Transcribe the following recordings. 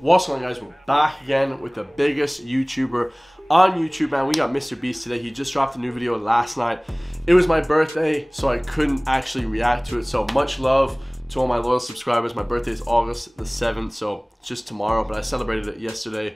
What's going on, guys? We're back again with the biggest YouTuber on YouTube, man. We got Mr. Beast today. He just dropped a new video last night. It was my birthday, so I couldn't actually react to it. So much love to all my loyal subscribers. My birthday is August the 7th, so it's just tomorrow, but I celebrated it yesterday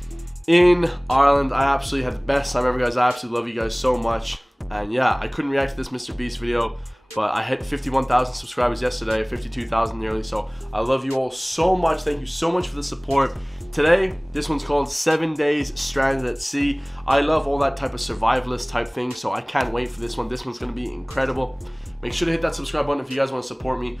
in Ireland. I absolutely had the best time ever, guys. I absolutely love you guys so much. And yeah, I couldn't react to this Mr. Beast video, but I hit 51,000 subscribers yesterday, 52,000 nearly. So I love you all so much. Thank you so much for the support. Today, this one's called 7 Days Stranded at Sea. I love all that type of survivalist type thing, so I can't wait for this one. This one's gonna be incredible. Make sure to hit that subscribe button if you guys want to support me.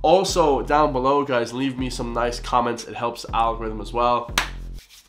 Also, down below, guys, leave me some nice comments. It helps the algorithm as well.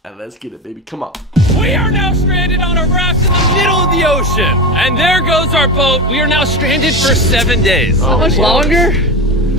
And let's get it, baby. Come on. We are now stranded on a raft in the middle of the ocean. And there goes our boat. We are now stranded for 7 days. How much longer?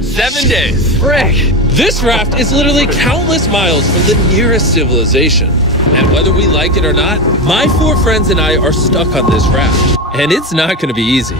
7 days. Frick. This raft is literally countless miles from the nearest civilization. And whether we like it or not, my 4 friends and I are stuck on this raft. And it's not going to be easy.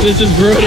This is brutal.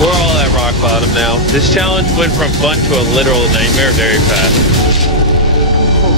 We're all at rock bottom now. This challenge went from fun to a literal nightmare very fast.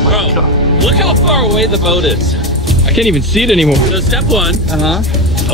Bro, look how far away the boat is. I can't even see it anymore. So step 1,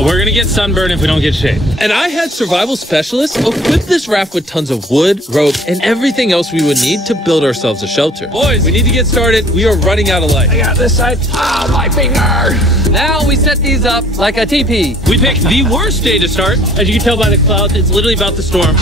we're gonna get sunburned if we don't get shade. And I had survival specialists equip this raft with tons of wood, rope, and everything else we would need to build ourselves a shelter. Boys, we need to get started. We are running out of light. I got this side. Ah, my finger. Now we set these up like a teepee. We picked the worst day to start. As you can tell by the clouds, it's literally about to storm.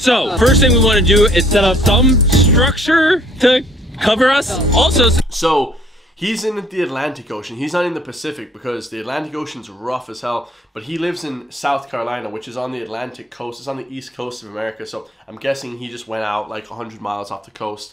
So, first thing we want to do is set up some structure to cover us. Also, So he's in the Atlantic Ocean. He's not in the Pacific because the Atlantic Ocean's rough as hell. But he lives in South Carolina, which is on the Atlantic coast. It's on the east coast of America. So I'm guessing he just went out like 100 miles off the coast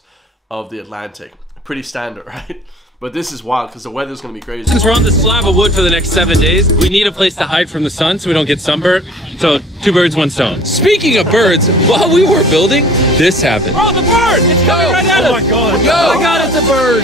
of the Atlantic. Pretty standard, right? But this is wild because the weather's going to be crazy. since we're on this slab of wood for the next 7 days, we need a place to hide from the sun so we don't get sunburnt. So 2 birds, 1 stone. Speaking of birds, while we were building, this happened. Oh, the bird! It's coming right at us! Oh my god! Go! Oh my god, it's a bird!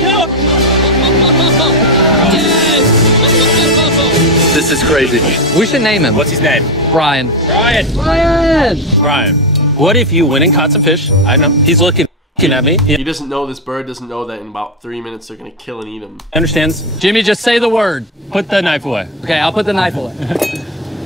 This is crazy. We should name him. What's his name? Brian. Brian. Brian! Brian. What if you went and caught some fish? I know. He's looking at me. He He doesn't know, this bird doesn't know that in about 3 minutes they're going to kill and eat him. understands. Jimmy, just say the word. Put the knife away. Okay, I'll put the knife away.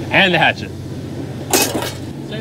And the hatchet.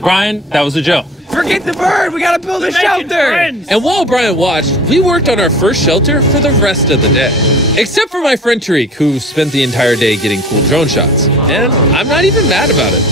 Brian, that was a joke. Forget the bird! We gotta build a shelter! And while Brian watched, we worked on our first shelter for the rest of the day. Except for my friend Tariq, who spent the entire day getting cool drone shots. And I'm not even mad about it.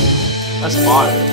That's fire.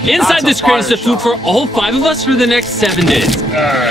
Inside That's this a crate is fire the food shot. for all 5 of us for the next 7 days.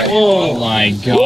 Oh my god.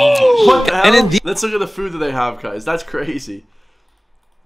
What the hell? And in the- Let's look at the food that they have, guys. That's crazy.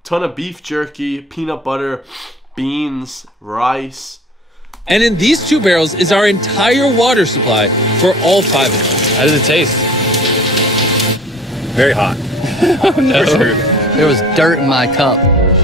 Ton of beef jerky, peanut butter, beans, rice. And in these 2 barrels is our entire water supply for all 5 of us. How does it taste? Very hot. There was dirt in my cup.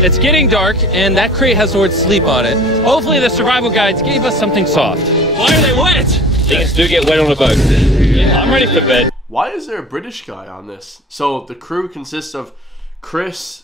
It's getting dark, and that crate has the word sleep on it. Hopefully the survival guides gave us something soft. Why are they wet? Things do get wet on a boat. Yeah, I'm ready for bed. Why is there a British guy on this? So the crew consists of Chris,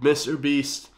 Mr. Beast,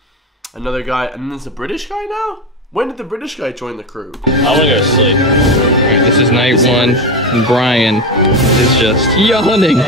another guy, and then there's a British guy now? When did the British guy join the crew? I want to go to sleep. Alright, this is night 1, and Brian is just yawning.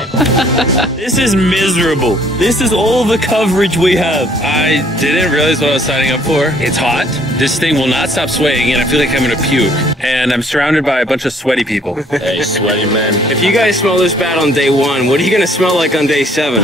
This is miserable. This is all the coverage we have. I didn't realize what I was signing up for. It's hot. This thing will not stop sweating, and I feel like I'm gonna puke. And I'm surrounded by a bunch of sweaty people. Hey, sweaty man. If you guys smell this bad on day 1, what are you gonna smell like on day 7?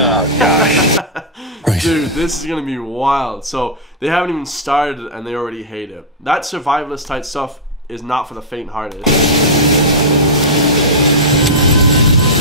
Dude, this is gonna be wild. So they haven't even started and they already hate it. That survivalist type stuff is not for the faint-hearted.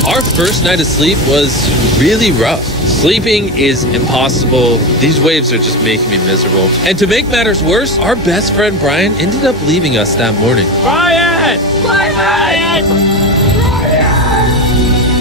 Our first night of sleep was really rough. Sleeping is impossible. These waves are just making me miserable. And to make matters worse, our best friend Brian ended up leaving us that morning. Brian!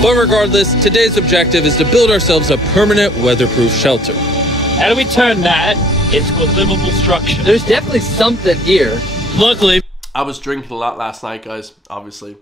But regardless, today's objective is to build ourselves a permanent weatherproof shelter. How do we turn that into a livable structure? There's definitely something here. Luckily, I was drinking a lot last night, guys, obviously.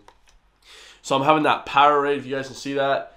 So I'm having that Powerade, if you guys can see that.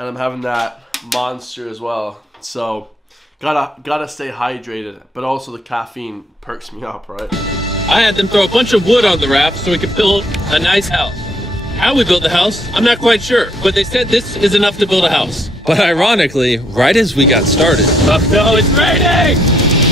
And I'm having that Monster as well. So gotta stay hydrated. But also the caffeine perks me up, right? I had them throw a bunch of wood on the raft so we could build a nice house. How we built the house, I'm not quite sure, but they said this is enough to build a house. But ironically, right as we got started. Oh no, it's raining!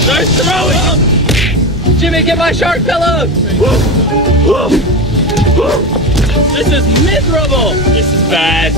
Start throwing! Jimmy, get my shark pillows! This is miserable! This is bad.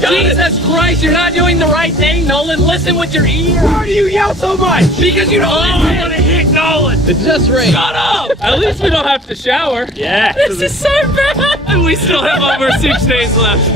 Jesus Christ, you're not doing the right thing, Nolan. Listen with your ears. Why do you yell so much? Because you don't want to hit Nolan. It just rained. Shut up! At least we don't have to shower. Yeah. This is so bad. And we still have over 6 days left.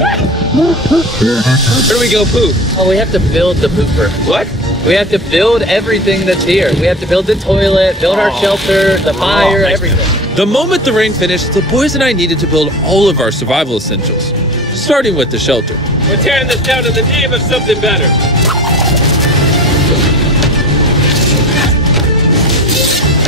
Where do we go poop? Oh, we have to build the pooper. What? We have to build everything that's here. We have to build the toilet, build our shelter, the fire, everything. The moment the rain finished, the boys and I needed to build all of our survival essentials, starting with the shelter. We're tearing this down in the name of something better.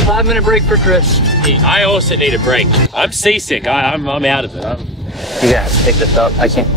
5-minute break for Chris. I also need a break. I'm seasick. I'm out of it. You guys pick this up. I can't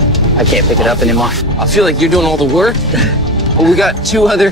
pick it up anymore. I feel like you're doing all the work. But we got 2 other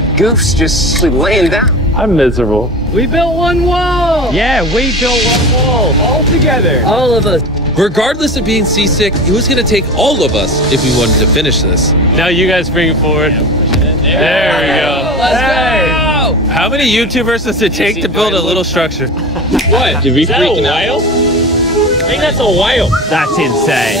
goofs just laying down. I'm miserable. We built one wall. Yeah, we built one wall all together. All of us. Regardless of being seasick, it was going to take all of us if we wanted to finish this. Now you guys bring it forward. There we go. Let's go. How many YouTubers does it take to build a little structure? What? Did we freaking out? I think that's a whale. That's insane.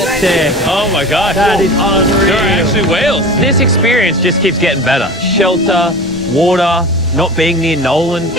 Oh my gosh. That is unreal. There are actually whales. This experience just keeps getting better. Shelter, water, not being near Nolan.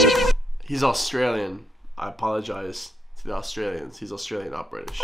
He's Australian. I apologize to the Australians. He's Australian, not British.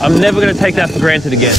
I'm never going to take that for granted again.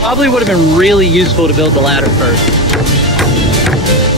Probably would have been really useful to build the ladder first.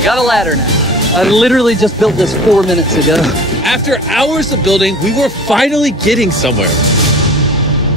Got a ladder now. I literally just built this 4 minutes ago. After hours of building, we were finally getting somewhere.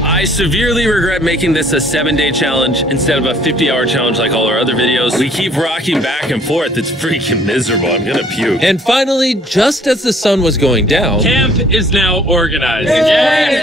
I severely regret making this a 7-day challenge instead of a 50-hour challenge like all our other videos. We keep rocking back and forth. It's freaking miserable. I'm gonna puke. And finally, just as the sun was going down, camp is now organized. Yay!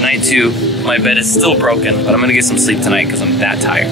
Night 2, my bed is still broken, but I'm gonna get some sleep tonight because I'm that tired.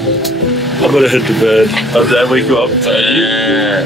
I'm gonna head to bed. Did I wake you up?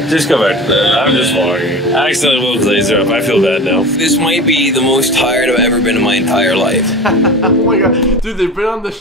Just go back to bed. I'm just walking. I accidentally woke Laser up. I feel bad now. This might be the most tired I've ever been in my entire life. Oh my god. Dude, they've been on the...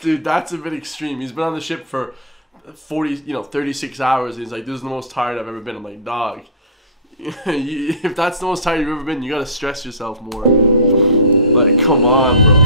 Dude, that's a bit extreme. He's been on the ship for 36 hours. He's like, this is the most tired I've ever been. I'm like, dog. If that's the most tired you've ever been, you gotta stress yourself more. Like, come on, bro.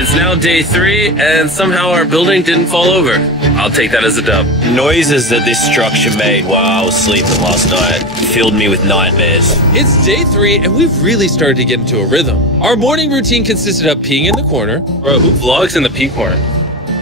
It's now day 3, and somehow our building didn't fall over. I'll take that as a dub. Noises that this structure made while I was sleeping last night filled me with nightmares. It's day 3, and we've really started to get into a rhythm. Our morning routine consisted of peeing in the corner. Bro, who vlogs in the pee corner?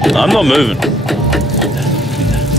I'm not moving.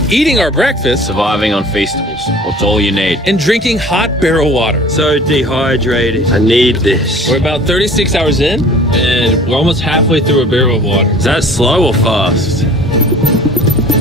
Eating our breakfast, Surviving on Feastables. What's all you need? and drinking hot barrel water. So dehydrated. I need this. We're about 36 hours in, and we're almost halfway through a barrel of water. Is that slow or fast?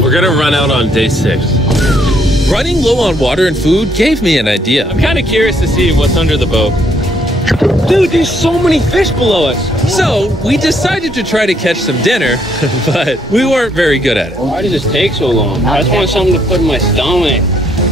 We're gonna run out on day 6. Running low on water and food gave me an idea. I'm kind of curious to see what's under the boat. Dude, there's so many fish below us. So we decided to try to catch some dinner, but we weren't very good at it. Why does this take so long? I just want something to put in my stomach.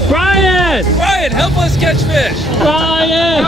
Brian! Brian, help us catch fish! Brian!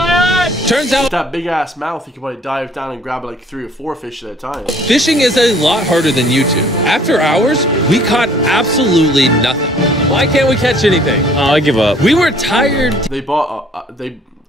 Turns out With that big ass mouth, you can probably dive down and grab like 3 or 4 fish at a time. fishing is a lot harder than YouTube. After hours, we caught absolutely nothing. Why can't we catch anything? Oh, I give up. We were tired. They bought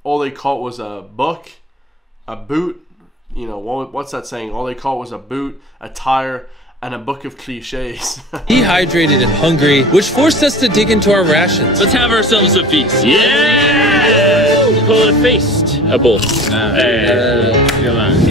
all they caught was a book, a boot. You know what's that saying? All they caught was a boot, a tire, and a book of cliches. Dehydrated and hungry, which forced us to dig into our rations. Let's have ourselves a feast. Yeah! Call it a feast. A bull.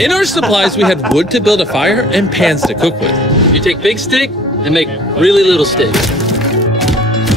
In our supplies, we had wood to build a fire and pans to cook with. You take big stick and make really little sticks.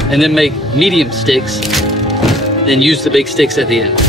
And then make medium sticks. Then use the big sticks at the end.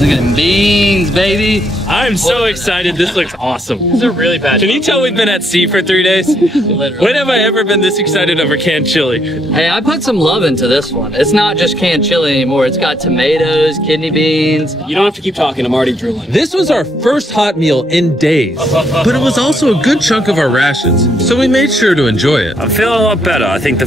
Look at them beans, baby. I'm so excited. This looks awesome. These are really bad. Can you tell we've been at sea for 3 days? When have I ever been this excited over canned chili? Hey, I put some love into this one. It's not just canned chili anymore. It's got tomatoes, kidney beans. You don't have to keep talking. I'm already drooling. This was our first hot meal in days, but it was also a good chunk of our rations, so we made sure to enjoy it. I'm feeling a lot better. I think the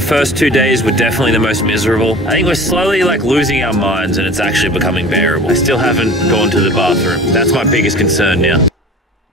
first 2 days were definitely the most miserable. I think we're slowly like losing our minds and it's actually becoming bearable. I still haven't gone to the bathroom. That's my biggest concern now.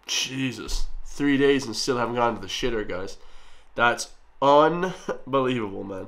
Jesus. 3 days and still haven't gone to the shitter, guys. That's unbelievable, man.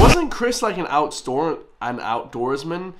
Wasn't Chris like an outdoorsman?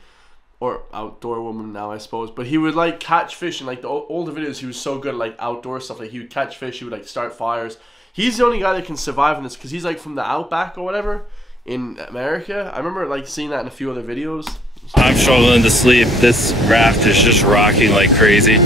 Or outdoor woman now, I suppose. But he would like catch fish in like the older videos. He was so good at like outdoor stuff. Like he would catch fish. He would like start fires. He's the only guy that can survive in this because he's like from the outback or whatever in America. I remember like seeing that in a few other videos. I'm struggling to sleep. This raft is just rocking like crazy.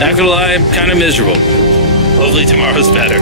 Not gonna lie, I'm kind of miserable. Hopefully tomorrow's better.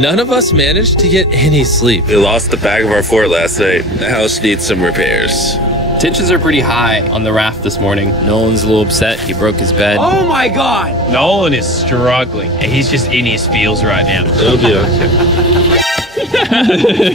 None of us managed to get any sleep. We lost the back of our fort last night. The house needs some repairs. Tensions are pretty high on the raft this morning. Nolan's a little upset. He broke his bed. Oh my God! Nolan is struggling. And he's just in his feels right now. It'll be okay.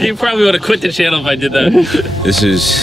You probably would have quit the channel if I did that. This is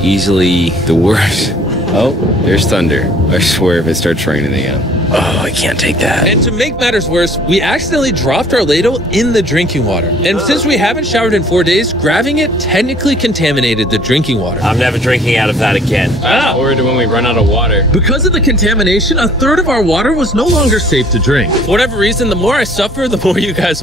easily the worst. Oh, there's thunder. I swear if it starts raining again. Oh, I can't take that. And to make matters worse, we accidentally dropped our ladle in the drinking water. And since we haven't showered in 4 days, grabbing it technically contaminated the drinking water. I'm never drinking out of that again. I'm worried when we run out of water. Because of the contamination, a third of our water was no longer safe to drink. For whatever reason, the more I suffer, the more you guys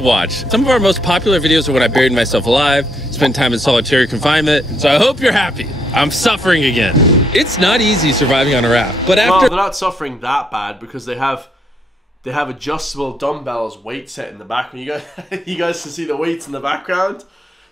watch. Some of our most popular videos are when I buried myself alive, spent time in solitary confinement, so I hope you're happy. I'm suffering again. It's not easy surviving on a raft, but after— Well, they're not suffering that bad because they have adjustable dumbbells, weight set in the back. You guys, you guys can see the weights in the background.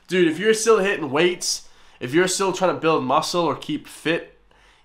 Dude, if you're still hitting weights, if you're still trying to build muscle or keep fit,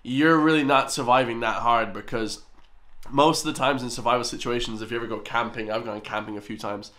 you're really not surviving that hard because most of the times in survival situations, if you ever go camping, I've gone camping a few times,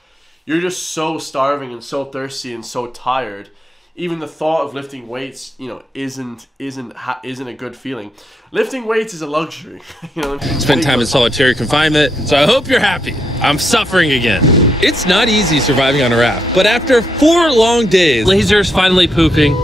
you're just so starving and so thirsty and so tired. Even the thought of lifting weights, you know, isn't a good feeling. Lifting weights is a luxury. You know, spent time in solitary confinement, so I hope you're happy. I'm suffering again. It's not easy surviving on a raft, but after 4 long days, Laser's finally pooping.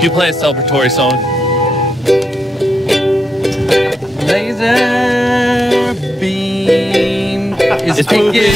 You play a celebratory song. Laser beam is picking.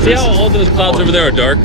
See how all those clouds over there are dark?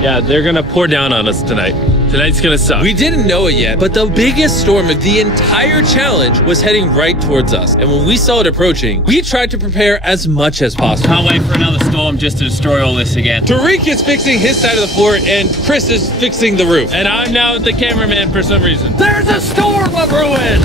Yeah, they're gonna pour down on us tonight. Tonight's gonna suck. We didn't know it yet, but the biggest storm of the entire challenge was heading right towards us. And when we saw it approaching, we tried to prepare as much as possible. Can't wait for another storm just to destroy all this again. Tariq is fixing his side of the fort, and Chris is fixing the roof. And I'm now the cameraman for some reason. There's a storm of ruin!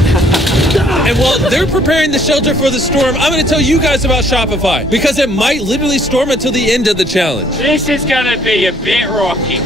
And while they're preparing the shelter for the storm, I'm going to tell you guys about Shopify, because it might literally storm until the end of the challenge. This is gonna be a bit rocky.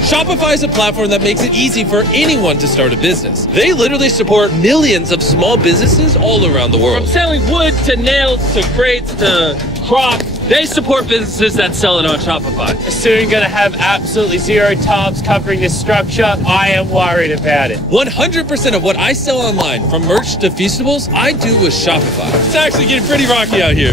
Shopify is a platform that makes it easy for anyone to start a business. They literally support millions of small businesses all around the From world. selling wood to nails to crates to crops, they support businesses that sell it on Shopify. Soon gonna have absolutely 0 tarps covering this structure. I am worried about it. 100% of what I sell online, from merch to Feastables, I do with Shopify. It's actually getting pretty rocky out here.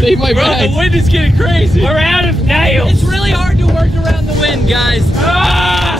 Save my Bro, bag. the wind is getting crazy. We're out of nails. It's really hard to work around the wind, guys.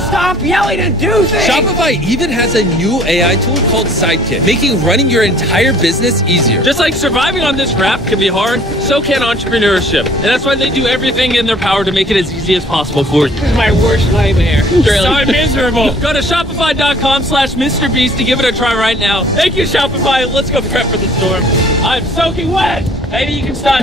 Stop yelling and do things! Shopify even has a new AI tool called Sidekick, making running your entire business easier. Just like surviving on this raft can be hard, so can entrepreneurship. And that's why they do everything in their power to make it as easy as possible for you. This is my worst nightmare. So miserable. Go to shopify.com/MrBeast to give it a try right now. Thank you, Shopify. Let's go prep for the storm. I'm soaking wet. Maybe you can start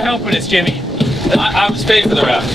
helping us, Jimmy. I was paying for the raft.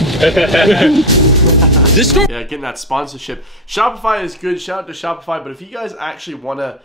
This storm— Yeah, getting that sponsorship. Shopify is good. Shout out to Shopify. But if you guys actually want to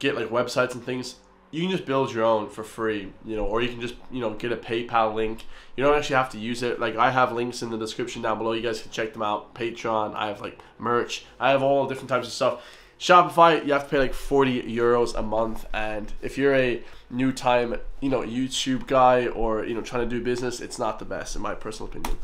get like websites and things, you can just build your own for free, you know, or you can just, you know, get a PayPal link. You don't actually have to use it. Like, I have links in the description down below. You guys can check them out. Patreon. I have like merch. I have all different types of stuff. Shopify, you have to pay like 40 euros a month. And if you're a new time, YouTube guy or, trying to do business, it's not the best in my personal opinion.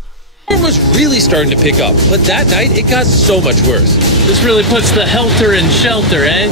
It was really starting to pick up, but that night it got so much worse. This really puts the helter in shelter, eh?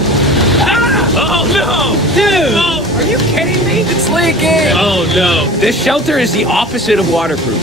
Ah! Oh no! Dude! Oh, Are you kidding me? It's leaking! oh no. This shelter is the opposite of waterproof.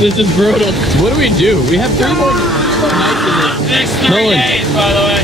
This is brutal. What do? We have 3 more nights in this. Next 3 Nolan. days, by the way.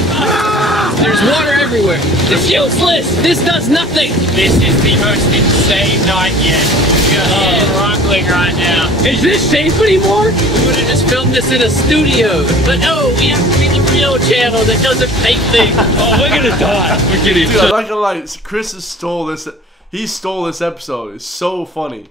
There's water everywhere. It's useless! This does nothing! This is the most insane night yet. It's struggling right now. Is this safe anymore? We would have just filmed this in a studio. But no, we have to be the real channel that doesn't fake things. Oh, we're gonna die. We're getting Dude, I'm not gonna lie, Chris has stole this. He stole this episode. It's so funny.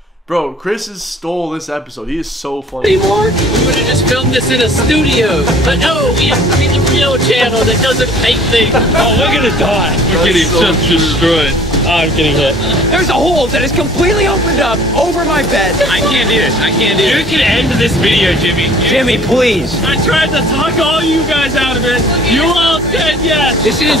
Bro, Chris has stole this episode. He is so funny. anymore. We would have just filmed this in a studio. But no, we have to be the real channel that doesn't fake things. Oh, we're gonna die. We're getting so just destroyed. Oh, I'm getting hit. There's a hole that is completely opened up over my bed. I can't do this. I can't do this. You can end this video, Jimmy. Jimmy, please. I tried to talk all you guys out of it. You all said yes. This is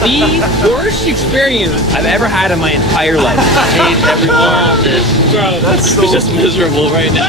the worst experience I've ever had in my entire life. I hate every part of this. Bro, That's so it's just miserable right now.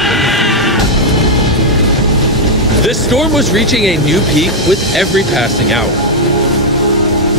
The storm was reaching a new peak with every passing hour.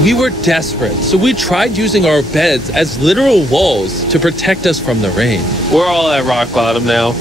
We were desperate, so we tried using our beds as literal walls to protect us from the rain. We're all at rock bottom now.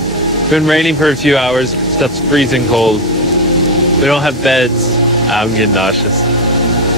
Been raining for a few hours. Stuff's freezing cold. We don't have beds. I'm getting nauseous.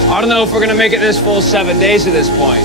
I don't know if we're gonna make it this full 7 days at this point.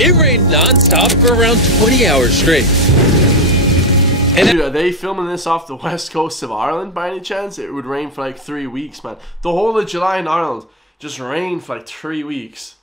It rained nonstop for around 20 hours straight. Dude, are they filming this off the west coast of Ireland by any chance? It would rain for like 3 weeks, man. The whole of July in Ireland just rained for like 3 weeks.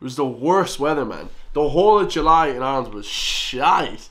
It was the worst weather, man. The whole of July in Ireland was shite.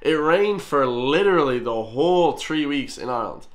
It rained for literally the whole 3 weeks in Ireland.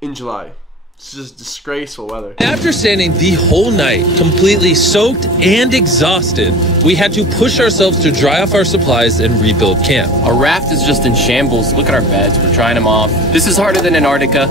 In July. It's just disgraceful weather. After standing the whole night, completely soaked and exhausted, we had to push ourselves to dry off our supplies and rebuild camp. Our raft is just in shambles. Look at our beds. We're trying them off. This is harder than Antarctica.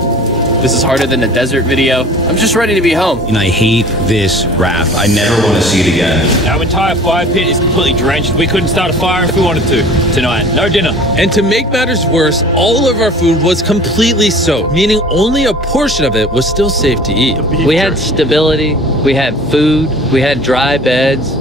This is harder than the desert video. I'm just ready to be home. And I hate this raft. I never want to see it again. Our entire fire pit is completely drenched. We couldn't start a fire if we wanted to tonight. No dinner. And to make matters worse, all of our food was completely soaked, meaning only a portion of it was still safe to eat. We had stability, we had food, we had dry beds,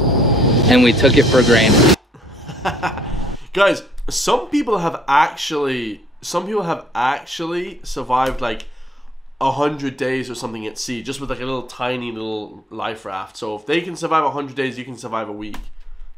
and we took it for granted. Guys, some people have actually survived like 100 days or something at sea, just with like a little tiny little life raft. So if they can survive 100 days, you can survive a week.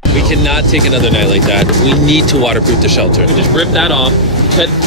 We cannot take another night like that. We need to waterproof the shelter. Just rip that off,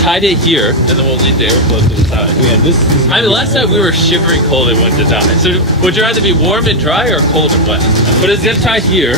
tied it here, and then we'll leave the airflow to the side. Yeah, this is. I mean, last time we were shivering cold and went to die. So would you rather be warm and dry or cold and wet? Put a zip tie here,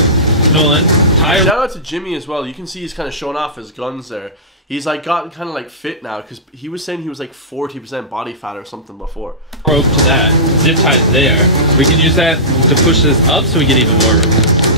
Nolan. Tie. Shout out to Jimmy as well. You can see he's kind of showing off his guns there. He's like gotten kind of like fit now, because he was saying he was like 40% body fat or something before. Rope to that. Zip ties there. We can use that to push this up so we get even more room.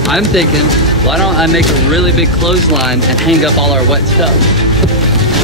I'm thinking, why don't I make a really big clothesline and hang up all our wet stuff?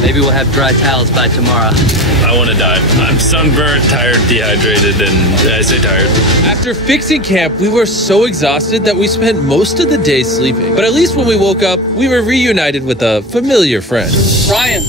Maybe we'll have dry towels by tomorrow. I want to die. I'm sunburnt, tired, dehydrated, and I say tired. After fixing camp, we were so exhausted that we spent most of the day sleeping. But at least when we woke up, we were reunited with a familiar friend. Brian!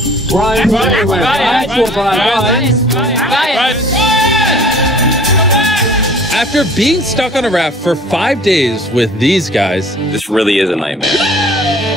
After being stuck on a raft for 5 days with these guys, This really is a nightmare.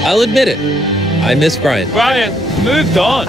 I'll admit it, I miss Brian. Brian, moved on.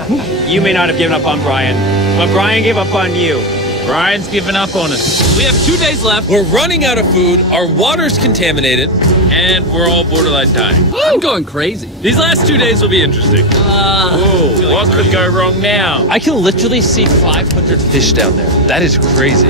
You may not have given up on Brian, but Brian gave up on you. Brian's given up on us. We have 2 days left, We're running out of food, our water's contaminated. and we're all borderline dying. I'm going crazy. These last 2 days will be interesting. Whoa, what could go wrong now? I can literally see 500 fish down there. That is crazy.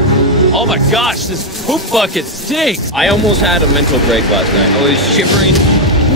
Oh my gosh, this poop bucket stinks. I almost had a mental break last night. I was shivering,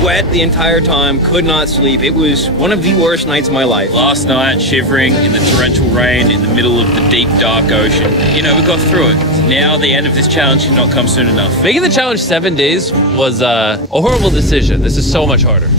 wet the entire time, could not sleep. It was one of the worst nights of my life. Last night, shivering in the torrential rain in the middle of the deep, dark ocean. You know, we got through it. Now, the end of this challenge cannot come soon enough. Making the challenge 7 days was a horrible decision. This is so much harder.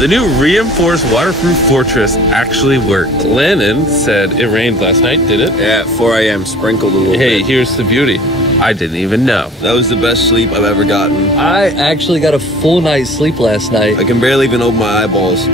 The new reinforced waterproof fortress actually worked. Lennon said it rained last night, did it? Yeah, at 4 a.m. sprinkled a little Hey, bit. here's the beauty. I didn't even know. That was the best sleep I've ever gotten. I actually got a full night's sleep last night. I can barely even open my eyeballs.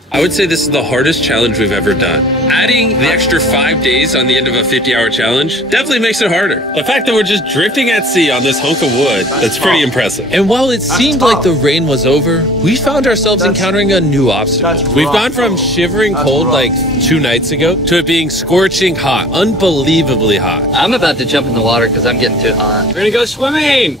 I would say this is the hardest challenge we've ever done. Adding the extra 5 days on the end of a 50-hour challenge definitely makes it harder. The fact that we're just drifting at sea on this hunk of wood, that's pretty impressive. And while it seemed like the rain was over, we found ourselves encountering a new obstacle. We've gone from shivering cold like 2 nights ago to it being scorching hot, unbelievably hot. I'm about to jump in the water because I'm getting too hot. We're gonna go swimming.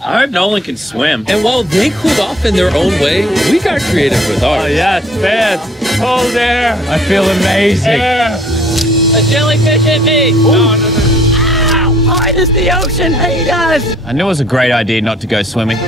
I hope Nolan can swim. And while they cooled off in their own way, we got creative with ours. Oh, yes, man. Cold air. I feel amazing. A jellyfish hit me. No. Ow! Why does the ocean hate us? I knew it was a great idea not to go swimming. Are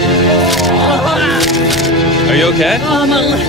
you okay? Oh, my leg.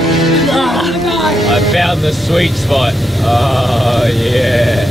I found the sweet spot. Oh, yeah.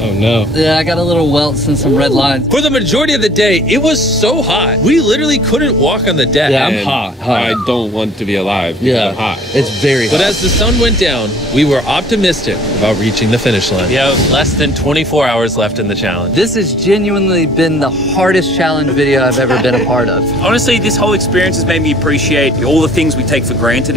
Oh no. Yeah, I got a little welts and some red lines. For the majority of the day, it was so hot. We literally couldn't walk on the deck. Yeah, I'm And hot. I don't want to be alive. Yeah, I'm hot. it's very hot. But as the sun went down, we were optimistic about reaching the finish line. We have less than 24 hours left in the challenge. This has genuinely been the hardest challenge video I've ever been a part of. Honestly, this whole experience has made me appreciate all the things we take for granted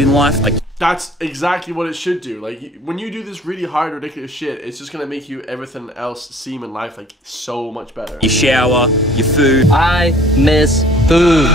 in life. Like, That's exactly what it should do. Like, when you do this really hard, ridiculous shit, it's just gonna make you everything else seem in life like so much better. your shower, your food, I miss food.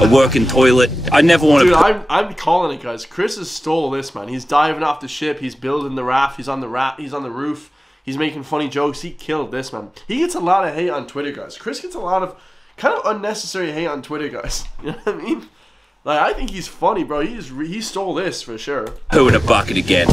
a working toilet. I never want Dude, to. I'm calling it, guys. Chris has stole this, man. He's diving off the ship. He's building the raft. He's on the He's on the roof. He's making funny jokes. He killed this, man. He gets a lot of hate on Twitter, guys. Chris gets a lot of kind of unnecessary hate on Twitter, guys. You know what I mean? Like, I think he's funny, bro. He stole this for sure. Who in a bucket again?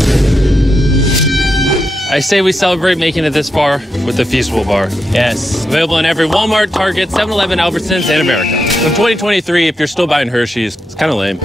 I say we celebrate making it this far with the Feastable Bar. Yes. Available in every Walmart, Target, 7-Eleven, Albertsons, and America. In 2023, if you're still buying Hershey's, it's kind of lame.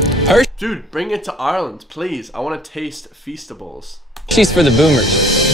Dude, bring it to Ireland, please. I want to taste Feastables. She's for the boomers.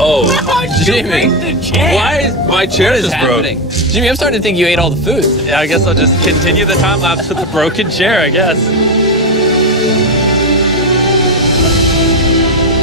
Oh, Jimmy, why is my chair just broke? Jimmy, I'm starting to think you ate all the food. Yeah, I guess I'll just continue the time lapse with the broken chair, I guess.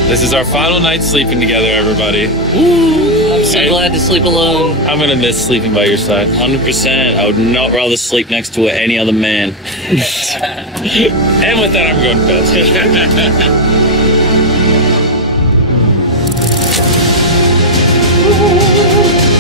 This is our final night sleeping together, everybody. I'm so glad to sleep alone. I'm gonna miss sleeping by your side. 100%. I would not rather sleep next to any other man. And with that, I'm going to bed.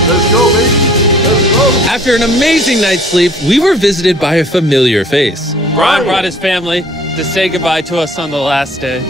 Let's go, baby. Let's go. After an amazing night's sleep, we were visited by a familiar face. Brian brought his family to say goodbye to us on the last day.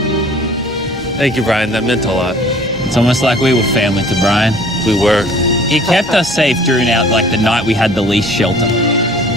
Thank you, Brian. That meant a lot. It's almost like we were family to Brian. We were. He kept us safe during the night we had the least shelter.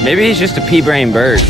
Maybe he's just a pea-brain bird.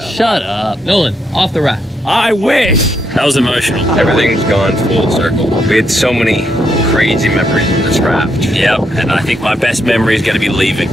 Shut up. Nolan, off the raft. I wish! That was emotional. Everything's gone full circle. We had so many crazy memories of this raft. Yep, and I think my best memory is going to be leaving.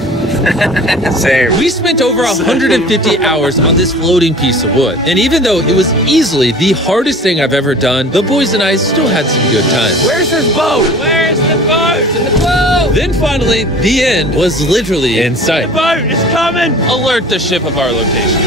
Same. We spent over 150 hours on this floating piece of wood. And even though it was easily the hardest thing I've ever done, the boys and I still had some good times. Where's this boat? Where's the boat? It's in the boat! Then finally, the end was literally in sight. The boat is coming! Alert the ship of our location.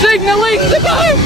Signaling the boat!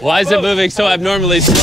Why is it moving so abnormally slow?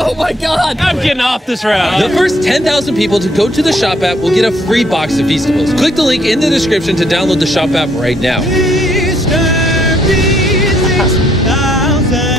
Oh my God! I'm getting off this route. The first 10,000 people to go to the Shop app will get a free box of Feastables. Click the link in the description to download the Shop app right now.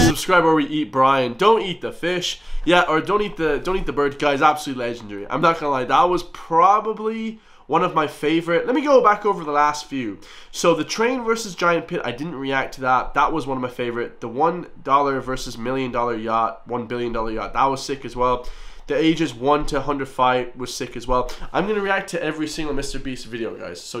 Subscribe where we eat Brian. Don't eat the fish. Yeah, or don't eat the bird. Guys, absolutely legendary. I'm not gonna lie, that was probably one of my favorite. Let me go back over the last few. So the train versus giant pit, I didn't react to that. That was one of my favorite. The $1 versus $1 million yacht, $1 billion yacht, that was sick as well. The ages 1 to 100 fight was sick as well. I'm gonna react to every single Mr. Beast video, guys. So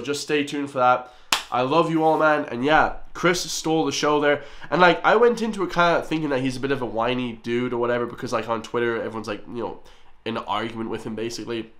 just stay tuned for that. I love you all, man. And yeah, Chris stole the show there. And like, I went into it kind of thinking that he's a bit of a whiny dude or whatever, because like on Twitter, everyone's like, you know, in an argument with him basically.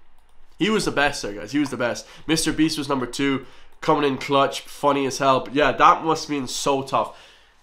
He was the best there, guys. He was the best. Mr. Beast was number 2, coming in clutch, funny as hell. But yeah, that must have been so tough.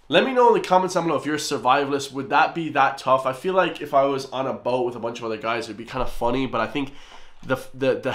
Let me know in the comments down below if you're a survivalist. Would that be that tough? I feel like if I was on a boat with a bunch of other guys, it'd be kind of funny. But I think the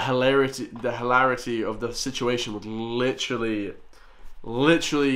hilarity of the situation would literally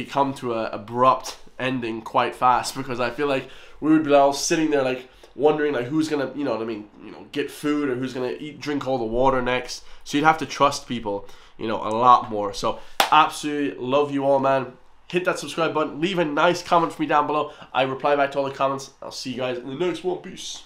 come to an abrupt ending quite fast, because I feel like we would be all sitting there like wondering like who's gonna, you know what I mean, you know, get food, or who's gonna drink all the water next. So you'd have to trust people, you know, a lot more. So absolutely love you all, man. Hit that subscribe button, leave a nice comment for me down below. I reply back to all the comments. I'll see you guys in the next one. Peace.